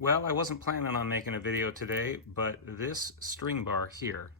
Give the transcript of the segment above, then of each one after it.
Well, I wasn't planning on making a video today, but this string bar here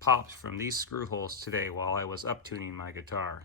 popped from these screw holes today while I was up tuning my guitar.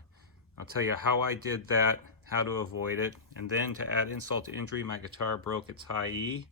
I'll tell you how I did that, how to avoid it, and then to add insult to injury, my guitar broke its high E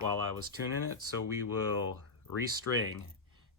while I was tuning it, so we will restring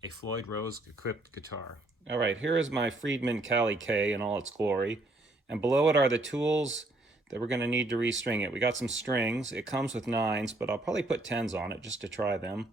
a Floyd Rose equipped guitar. All right, here is my Friedman Cali-K in all its glory, and below it are the tools that we're going to need to restring it. We got some strings. It comes with 9s, but I'll probably put 10s on it just to try them.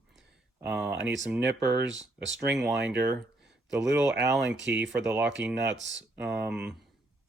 I need some nippers, a string winder, the little Allen key for the locking nuts on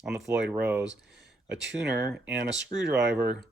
the Floyd Rose, a tuner, and a screwdriver,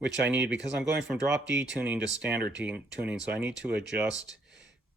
which I need because I'm going from drop D tuning to standard tuning, so I need to adjust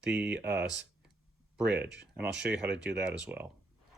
the bridge, and I'll show you how to do that as well.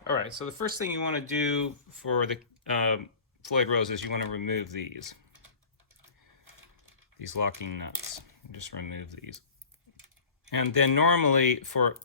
All right, so the first thing you want to do for the Floyd Rose is you want to remove these locking nuts. Just remove these. And then normally for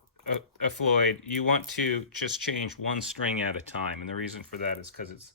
a Floyd, you want to just change one string at a time. And the reason for that is because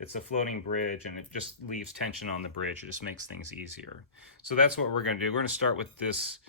it's a floating bridge and it just leaves tension on the bridge. It just makes things easier. So that's what we're going to do. We're going to start with this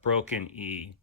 broken E.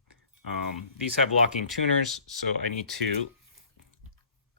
These have locking tuners, so I need to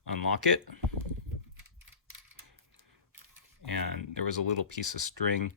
unlock it. And there was a little piece of string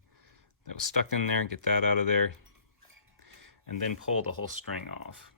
that was stuck in there. Get that out of there. And then pull the whole string off.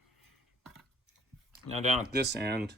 Now down at this end,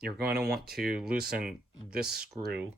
you're going to want to loosen this screw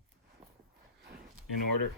in order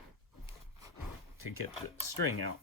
to get the string out.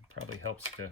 It probably helps to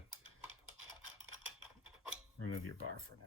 remove your bar for now.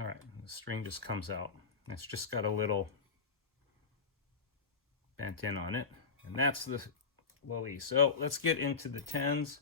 All right, the string just comes out. It's just got a little bent in on it, and that's the low E. So let's get into the 10s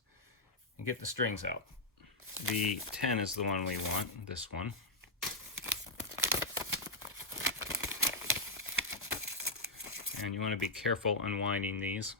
and get the strings out. The 10 is the one we want, this one. And you want to be careful unwinding these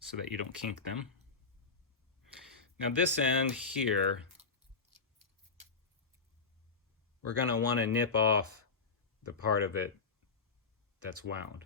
so that you don't kink them. Now this end here, we're going to want to nip off the part of it that's wound.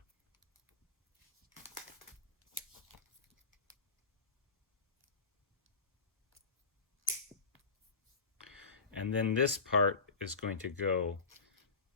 And then this part is going to go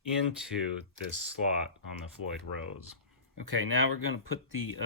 into this slot on the Floyd Rose. Okay, now we're going to put the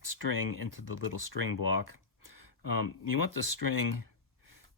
string into the little string block. You want the string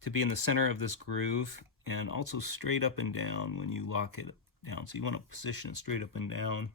to be in the center of this groove and also straight up and down when you lock it down. So you want to position it straight up and down.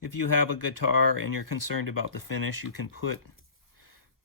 If you have a guitar and you're concerned about the finish, you can put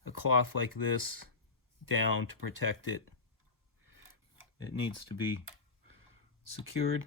a cloth like this down to protect it. It needs to be secured.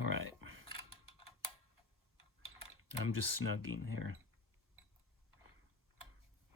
All right. I'm just snugging here.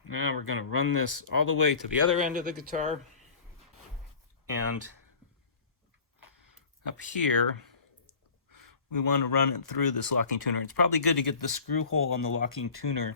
Now we're going to run this all the way to the other end of the guitar. And up here, we want to run it through this locking tuner. It's probably good to get the screw hole on the locking tuner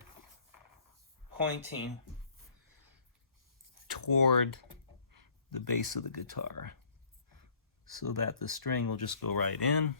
pointing toward the base of the guitar so that the string will just go right in.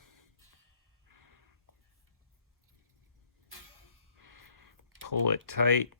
Pull it tight,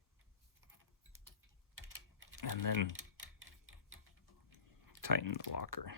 and then tighten the locker.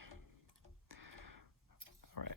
All right.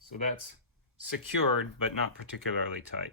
So that's secured, but not particularly tight.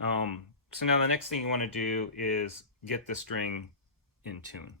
So now the next thing you want to do is get the string in tune.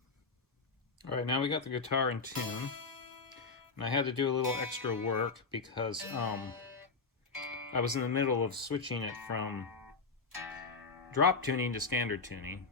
All right, now we got the guitar in tune. And I had to do a little extra work because I was in the middle of switching it from drop tuning to standard tuning.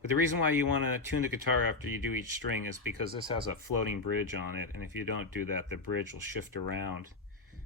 But the reason why you want to tune the guitar after you do each string is because this has a floating bridge on it, and if you don't do that, the bridge will shift around.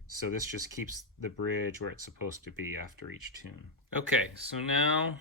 So this just keeps the bridge where it's supposed to be after each tune. Okay, so now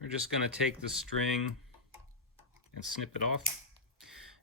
we're just going to take the string and snip it off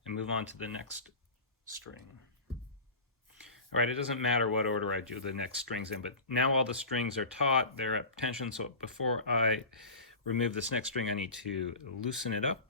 and move on to the next string. All right, it doesn't matter what order I do the next strings in, but now all the strings are taut, they're at tension, so before I remove this next string, I need to loosen it up.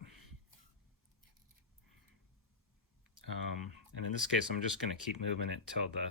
And in this case, I'm just going to keep moving it till the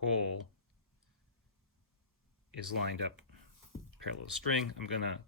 hole is lined up parallel string. I'm going to,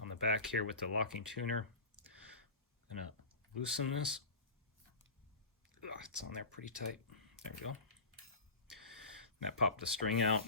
on the back here with the locking tuner, I'm going to loosen this. Oh, it's on there pretty tight. There we go. That popped the string out.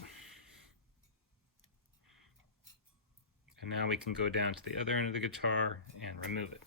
And now we can go down to the other end of the guitar and remove it.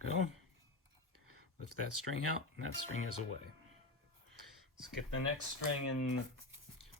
Go. Lift that string out, and that string is away. Let's get the next string in the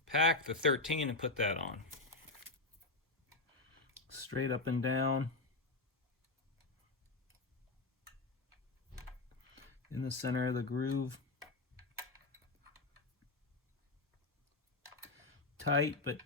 pack, the 13, and put that on. Straight up and down. In the center of the groove. Tight, but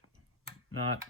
not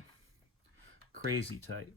crazy tight,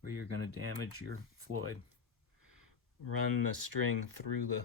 where you're going to damage your Floyd. Run the string through the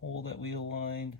hole that we aligned.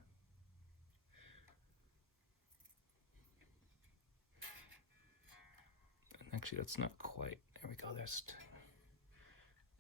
Actually, that's not quite. There we go. There's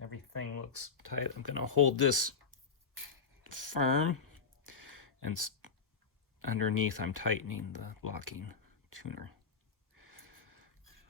everything looks tight. I'm going to hold this firm, and underneath I'm tightening the locking tuner.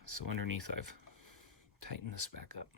So underneath I've tightened this back up.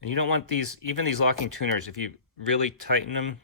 And you don't want these, even these locking tuners, if you really tighten them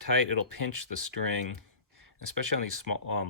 tight, it'll pinch the string, especially on these small,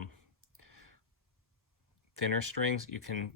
thinner strings. You can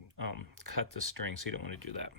cut the string, so you don't want to do that.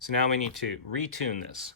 So now we need to retune this.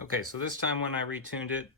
Okay, so this time when I retuned it,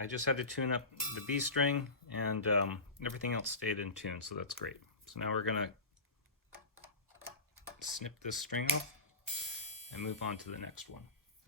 I just had to tune up the B string, and everything else stayed in tune, so that's great. So now we're gonna snip this string off and move on to the next one.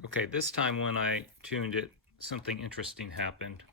Okay, this time when I tuned it, something interesting happened,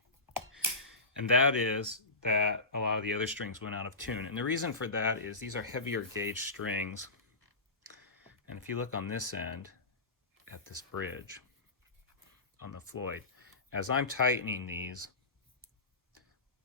and that is that a lot of the other strings went out of tune. And the reason for that is these are heavier gauge strings, and if you look on this end at this bridge on the Floyd, as I'm tightening these,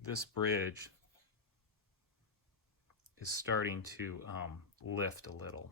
this bridge is starting to lift a little.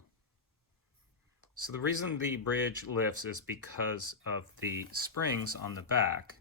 So the reason the bridge lifts is because of the springs on the back,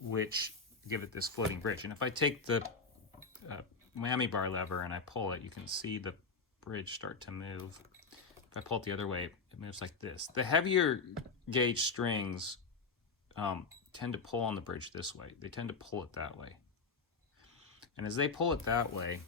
which give it this floating bridge. And if I take the whammy bar lever and I pull it, you can see the bridge start to move. If I pull it the other way, it moves like this. The heavier gauge strings tend to pull on the bridge this way. They tend to pull it that way. And as they pull it that way,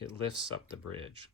it lifts up the bridge.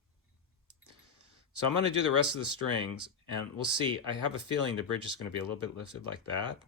So I'm going to do the rest of the strings, and we'll see. I have a feeling the bridge is going to be a little bit lifted like that.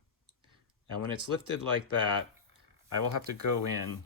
And when it's lifted like that, I will have to go in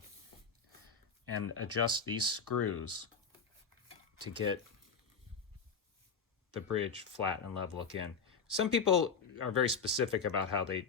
and adjust these screws to get the bridge flat and level again. Some people are very specific about how they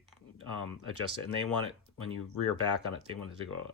adjust it, and they want it, when you rear back on it, they want it to go,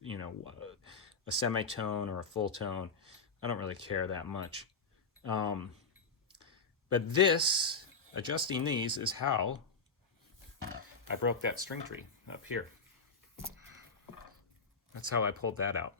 you know, a semitone or a full tone. I don't really care that much. But this, adjusting these, is how I broke that string tree up here. That's how I pulled that out.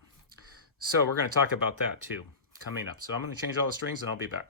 So we're going to talk about that too coming up. So I'm going to change all the strings and I'll be back.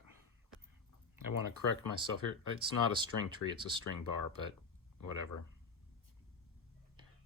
I want to correct myself here. It's not a string tree, it's a string bar, but whatever.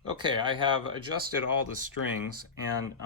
Okay, I have adjusted all the strings, and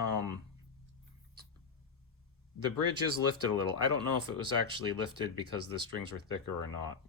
the bridge is lifted a little. I don't know if it was actually lifted because the strings were thicker or not.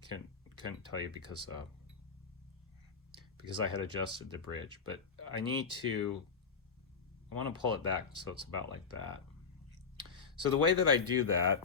Couldn't tell you because I had adjusted the bridge. But I want to pull it back so it's about like that. So the way that I do that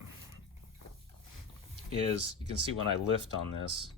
is, you can see when I lift on this,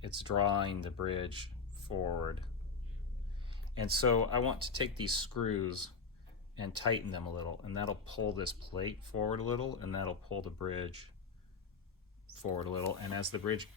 it's drawing the bridge forward. And so I want to take these screws and tighten them a little, and that'll pull this plate forward a little, and that'll pull the bridge forward a little, and as the bridge,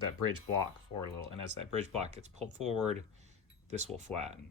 that bridge block forward a little, and as that bridge block gets pulled forward, this will flatten.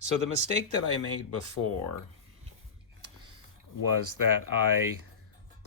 So the mistake that I made before was that I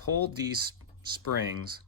pulled these springs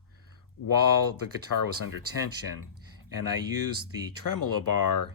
while the guitar was under tension, and I used the tremolo bar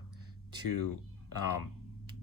to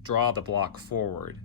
draw the block forward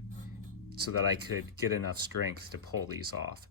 so that I could get enough strength to pull these off.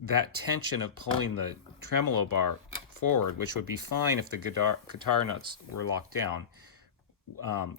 That tension of pulling the tremolo bar forward, which would be fine if the guitar nuts were locked down,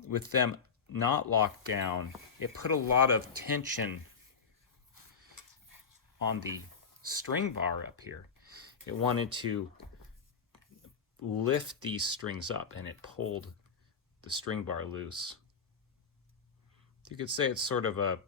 with them not locked down, it put a lot of tension on the string bar up here. It wanted to lift these strings up, and it pulled the string bar loose. You could say it's sort of a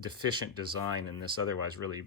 deficient design in this otherwise really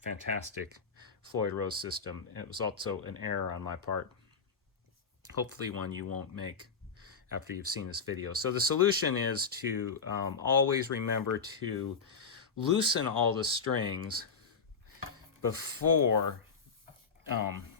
fantastic Floyd Rose system. It was also an error on my part. Hopefully one you won't make after you've seen this video. So the solution is to always remember to loosen all the strings before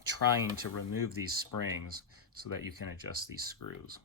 trying to remove these springs so that you can adjust these screws.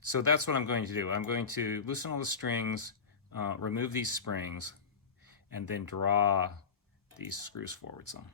So that's what I'm going to do. I'm going to loosen all the strings, remove these springs, and then draw these screws forward some.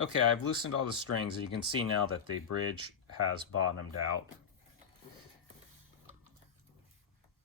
Okay, I've loosened all the strings, and you can see now that the bridge has bottomed out.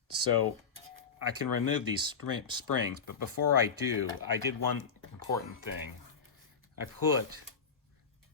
So I can remove these springs, but before I do, I did one important thing. I put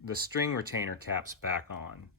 the string retainer caps back on.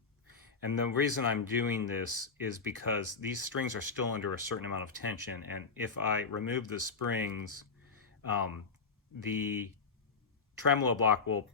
And the reason I'm doing this is because these strings are still under a certain amount of tension, and if I remove the springs, the tremolo block will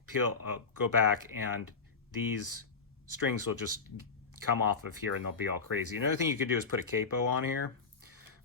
go back, and these strings will just come off of here and they'll be all crazy. Another thing you could do is put a capo on here,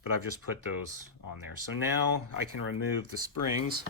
but I've just put those on there. So now I can remove the springs.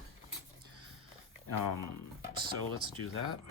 So let's do that.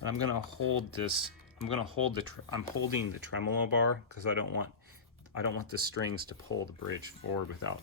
And I'm gonna hold this. I'm holding the tremolo bar because I don't want the strings to pull the bridge forward without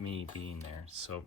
me being there. So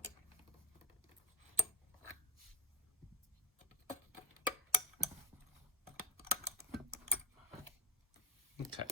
okay,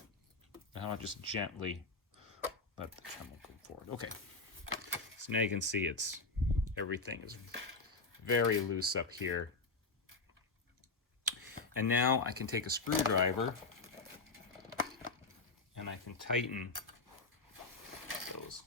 now I'll just gently let the tremolo go forward. Okay, so now you can see everything is very loose up here. And now I can take a screwdriver and I can tighten those.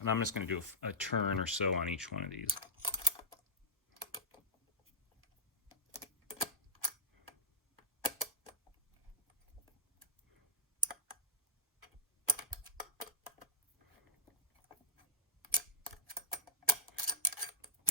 And I'm just going to do a turn or so on each one of these.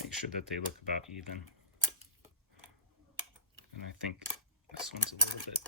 Make sure that they look about even. And I think this one's a little bit.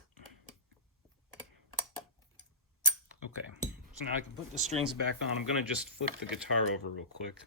Okay, so now I can put the strings back on. I'm going to just flip the guitar over real quick.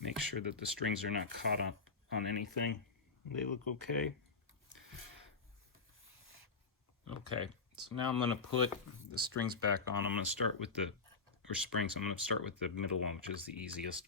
Make sure that the strings are not caught up on anything. They look okay. Okay, so now I'm going to put the strings back on. I'm going to start with the springs. I'm going to start with the middle one, which is the easiest.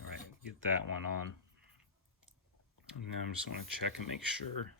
All right, get that one on. And now I'm just want to check and make sure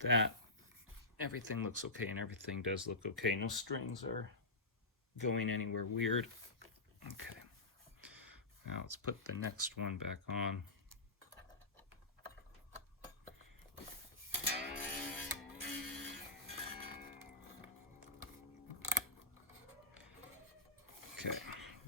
that everything looks okay, and everything does look okay. No strings are going anywhere weird. Okay. Now let's put the next one back on. Okay,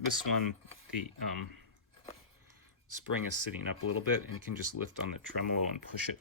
this one, the spring is sitting up a little bit, and you can just lift on the tremolo and push it,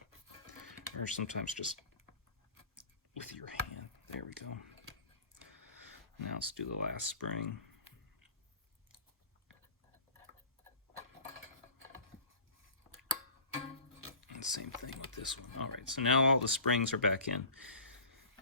or sometimes just with your hand. There we go. Now let's do the last spring. And same thing with this one. All right, so now all the springs are back in.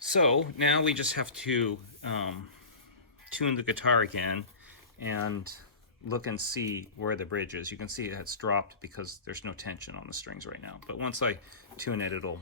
So now we just have to tune the guitar again and look and see where the bridge is. You can see it's dropped because there's no tension on the strings right now. But once I tune it, it'll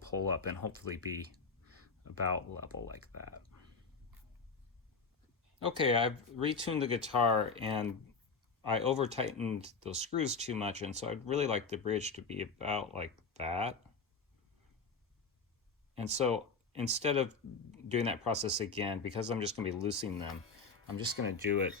pull up and hopefully be about level like that. Okay, I've retuned the guitar and I over tightened those screws too much, and so I'd really like the bridge to be about like that. And so instead of doing that process again, because I'm just going to be loosening them, I'm just going to do it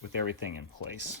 with everything in place,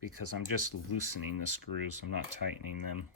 because I'm just loosening the screws, I'm not tightening them.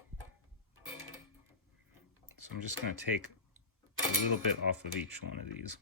So I'm just going to take a little bit off of each one of these.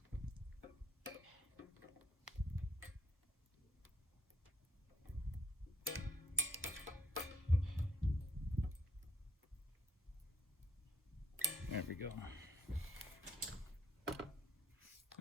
There we go.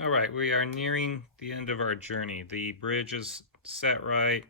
All right, we are nearing the end of our journey. The bridge is set right.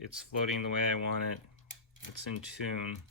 It's floating the way I want it. It's in tune.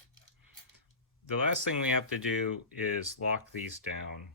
The last thing we have to do is lock these down.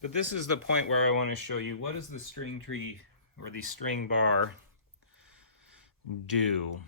But this is the point where I want to show you, what does the string tree or the string bar do?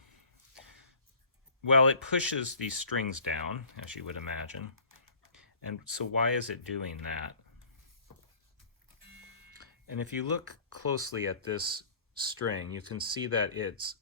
Well, it pushes these strings down, as you would imagine. And so why is it doing that? And if you look closely at this string, you can see that it's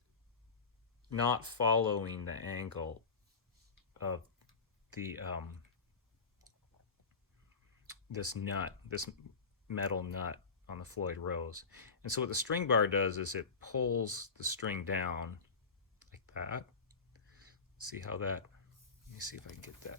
not following the angle of the this nut, this metal nut on the Floyd Rose. And so what the string bar does is it pulls the string down like that. See how that, let me see if I can get that.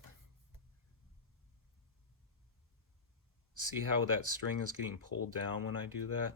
See how that string is getting pulled down when I do that?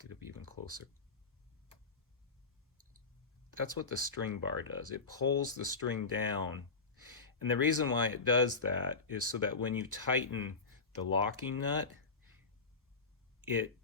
Get it even closer. That's what the string bar does. It pulls the string down. And the reason why it does that is so that when you tighten the locking nut, it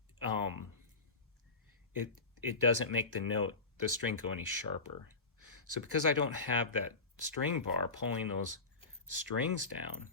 doesn't make the string go any sharper. So because I don't have that string bar pulling those strings down,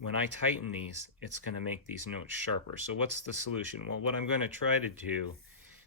when I tighten these, it's going to make these notes sharper. So what's the solution? Well, what I'm going to try to do,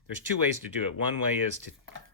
there's two ways to do it. One way is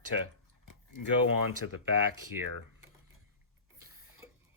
to go on to the back here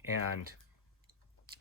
and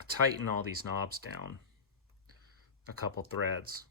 tighten all these knobs down a couple threads,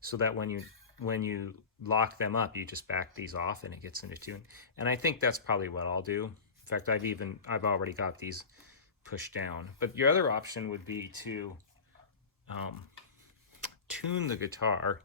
so that when you lock them up, you just back these off and it gets into tune. And I think that's probably what I'll do. In fact, I've already got these pushed down. But your other option would be to tune the guitar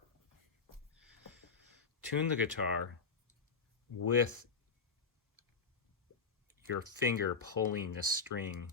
with your finger pulling the string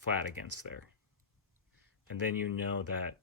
flat against there. And then you know that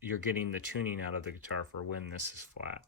you're getting the tuning out of the guitar for when this is flat.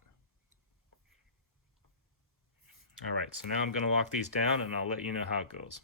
All right, so now I'm going to lock these down and I'll let you know how it goes.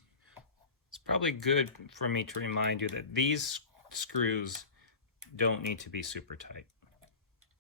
It's probably good for me to remind you that these screws don't need to be super tight.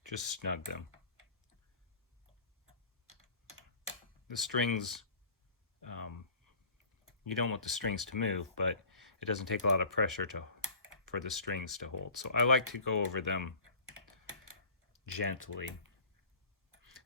Just snug them. The strings, you don't want the strings to move, but it doesn't take a lot of pressure for the strings to hold. So I like to go over them gently.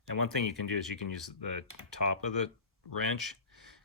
And one thing you can do is you can use the top of the wrench,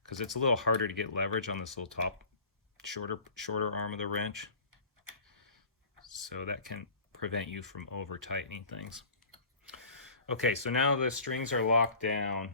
because it's a little harder to get leverage on this little top shorter arm of the wrench. So that can prevent you from over tightening things. Okay, so now the strings are locked down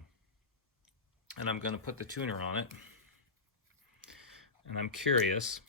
and I'm going to put the tuner on it. And I'm curious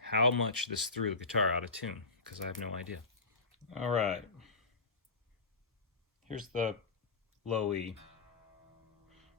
how much this threw the guitar out of tune, because I have no idea. All right, here's the low E.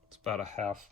It's about a half.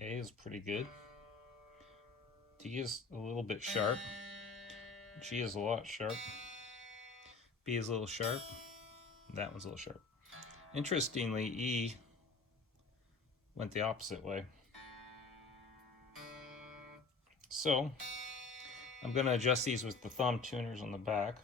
A is pretty good. D is a little bit sharp. G is a lot sharp. B is a little sharp. That one's a little sharp. Interestingly, E went the opposite way. So I'm going to adjust these with the thumb tuners on the back.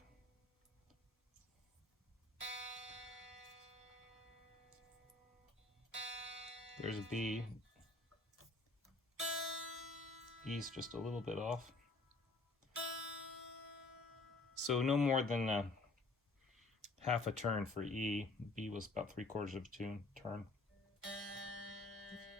There's B. E's just a little bit off. So no more than half a turn for E. B was about 3/4 of a turn.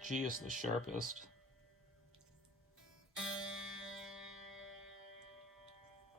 G is the sharpest.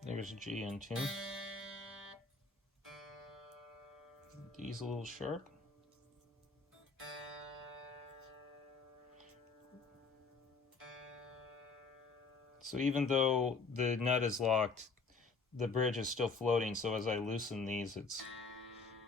There's G in tune. D's a little sharp. So even though the nut is locked, the bridge is still floating, so as I loosen these, it's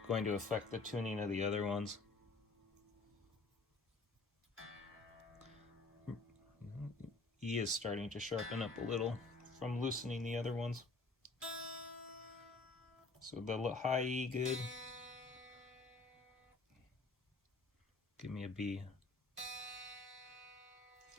going to affect the tuning of the other ones. E is starting to sharpen up a little from loosening the other ones. So the high E good. Give me a B.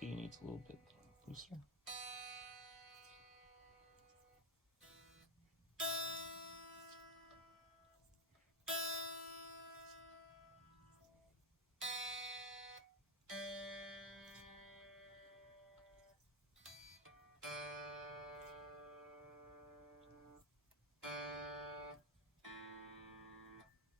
B needs a little bit looser.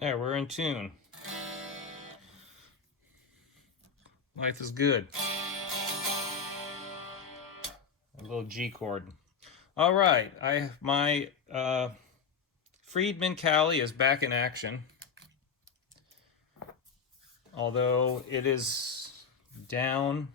There, we're in tune. Life is good. A little G chord. All right, my Friedman Cali is back in action. Although it is down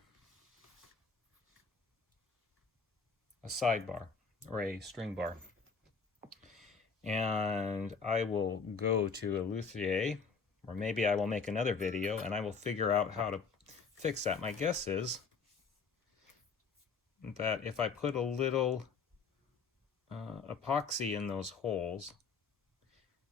a sidebar or a string bar. And I will go to a luthier, or maybe I will make another video and I will figure out how to fix that. My guess is that if I put a little epoxy in those holes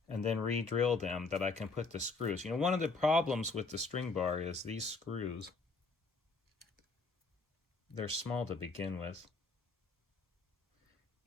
and then re-drill them, that I can put the screws. You know, one of the problems with the string bar is these screws, they're small to begin with,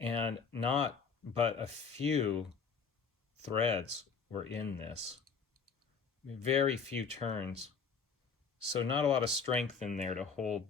and not but a few threads were in this. Very few turns. So not a lot of strength in there to hold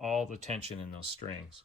all the tension in those strings.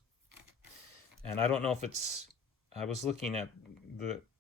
And I don't know if it's, I was looking at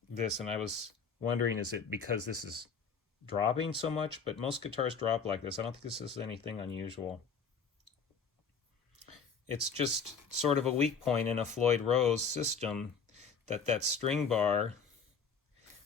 this and I was wondering, is it because this is dropping so much? But most guitars drop like this. I don't think this is anything unusual. It's just sort of a weak point in a Floyd Rose system, that string bar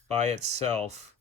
by itself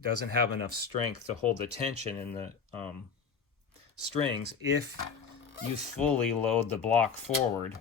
doesn't have enough strength to hold the tension in the strings if you fully load the block forward.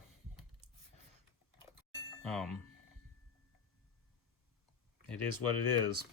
It is what it is.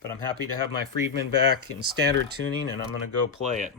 But I'm happy to have my Friedman back in standard tuning, and I'm going to go play it.